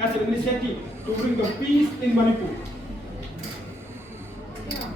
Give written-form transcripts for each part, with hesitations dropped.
as an initiative to bring the peace in Manipur? Yeah.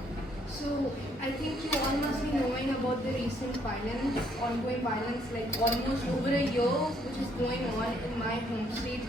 So I think you all must be knowing about the recent violence, ongoing violence, like almost over a year, which is going on in my home state,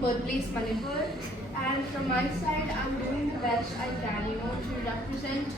birthplace Manipur. And from my side, I'm doing the best I can, to represent,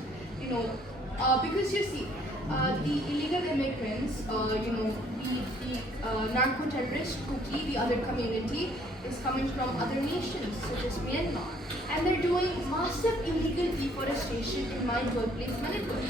because you see, the illegal immigrants, the narco-terrorist cookie, the other community, is coming from other nations, such as Myanmar. And they're doing massive illegal deforestation in my birthplace, Manipur.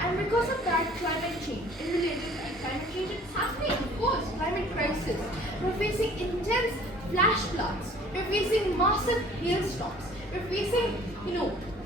And because of that, climate change, in relation to climate change, it's happening, of course, climate crisis. We're facing intense flash floods. We're facing massive hailstorms. We're facing,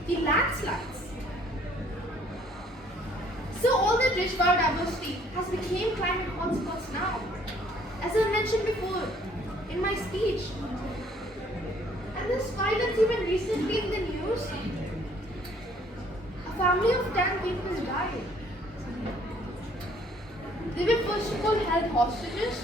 the landslides. So all the rich biodiversity has become climate hotspots now. As I mentioned before in my speech. And this violence even recently in the news, a family of 10 people died. They were first of all held hostages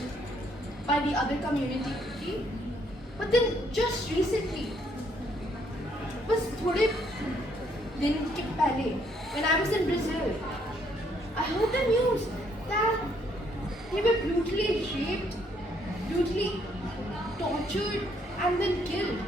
by the other community, but then just recently, बस थोड़े दिन के पहले, when I was in Brazil, I heard the news that they were brutally raped, brutally tortured, and then killed.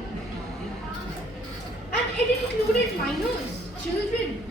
And it included minors, children,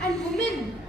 and women.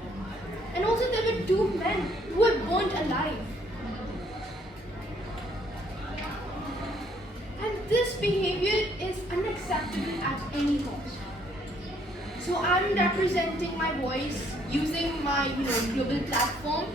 And also there were 2 men who were burnt alive. And this behavior is unacceptable at any cost. So I'm representing my voice using my global platform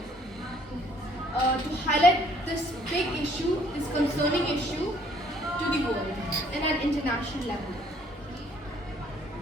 to highlight this big issue, this concerning issue to the world in an international level.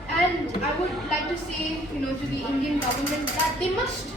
And I would like to say, to the Indian government that they must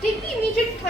take the immediate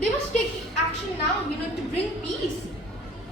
they must take action now, to bring peace.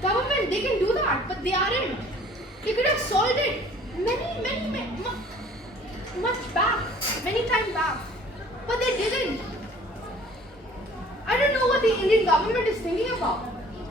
Government, they can do that, but they aren't. They could have solved it many times back, but they didn't. I don't know what the Indian government is thinking about.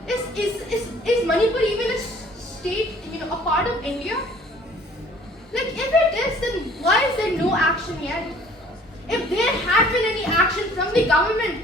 Is Manipur even a state, a part of India? Like, if it is, then why is there no action yet? If there had been any action from the government,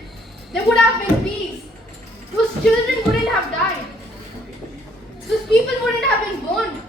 there would have been peace. Those children wouldn't have died. Those people wouldn't have been burned.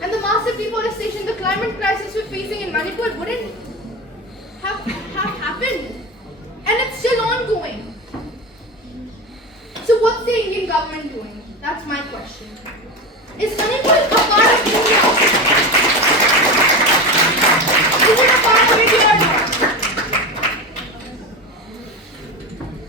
And the massive deforestation, the climate crisis we're facing in Manipur wouldn't have happened. And it's still ongoing. So what's the Indian government doing? That's my question. Is Manipur a part of India? Is it a part of India or not?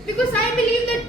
Because I believe that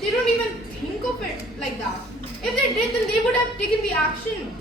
they don't even think of it like that. If they did, then they would have taken the action.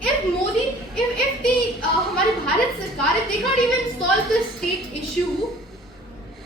If Modi, if the हमारी भारत सरकार, if they can't even solve the state issue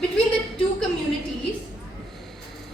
between the 2 communities,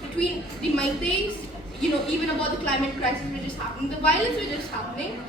between the Maitais, even about the climate crisis which is happening, the violence which is happening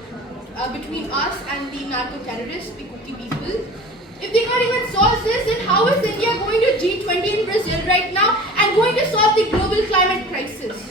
between us and the narco-terrorists, the Kuki people, if they can't even solve this, then how is India going to G20 in Brazil right now and going to solve the global climate crisis?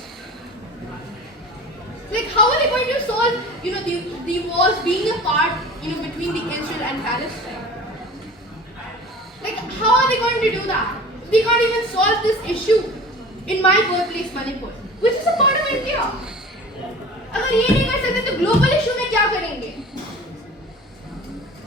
Like, how are they going to solve, the wars being apart, between the Israel and Palestine? Like, how are they going to do that? They can't even solve this issue in my birthplace, Manipur, which is a part of India. अगर ये नहीं कर सकते तो global issue में क्या करेंगे?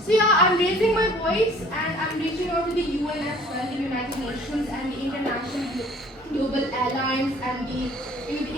So yeah, I'm raising my voice and I'm reaching out to the UN as well, the United Nations and the international global alliance and the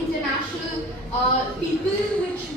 international people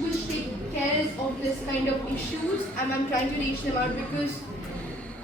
which take care of this kind of issues, and I'm trying to reach them out because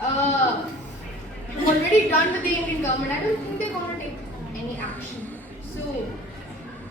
I'm already done with the Indian government. I don't think they're going to take any action. So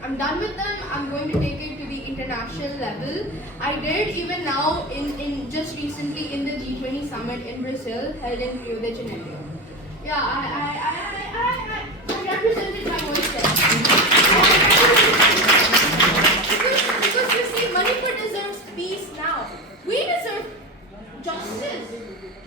I'm done with them. I'm going to take it to the international level. I did even now in just recently in the G20 summit in Brazil held in Rio de Janeiro. Yeah, I represented my voice there. Because you see, Manipur deserves peace now. We deserve justice.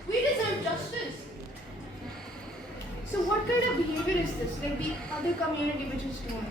We deserve justice. So what kind of behavior is this? Like the other community which is doing?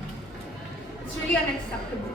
It's really unacceptable. acceptable.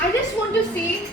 I just want to say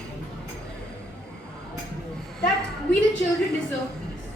that we the children deserve peace.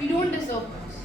We don't deserve peace.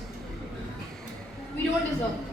We don't deserve peace.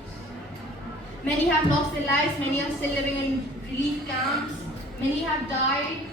Many have lost their lives, many are still living in relief camps, many have died,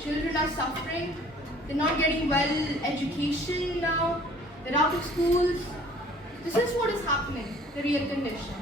children are suffering, they're not getting well education now, they're out of schools. This is what is happening, the real condition.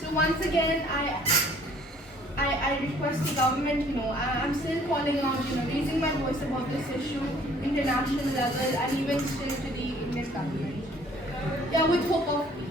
So once again, I request the government, I'm still calling out, raising my voice about this issue, international level, and even still to the Indian government. Yeah, with hope of peace.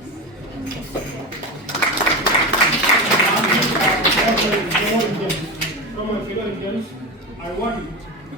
From my fellow Indians, I want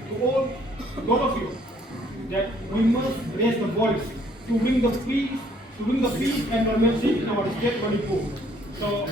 to all of you, that we must raise the voice to bring the peace and normalcy in our state Manipur. So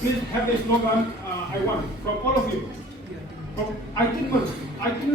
please have a slogan I want from all of you. From I think